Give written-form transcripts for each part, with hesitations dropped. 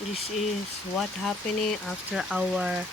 This is what happening after our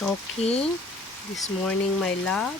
talking this morning, my love.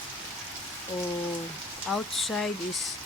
Oh, outside is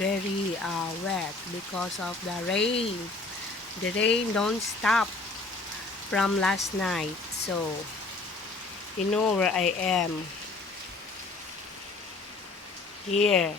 very wet because of the rain. The rain don't stop from last night. So, you know where I am. Here,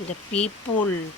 the people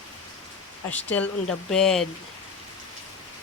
are still on the bed.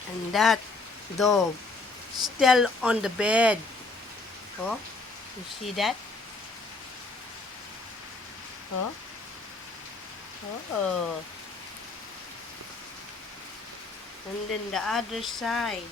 And that dog still on the bed. Oh, you see that? Oh, oh. And then the other side.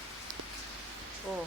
Oh,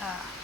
yeah.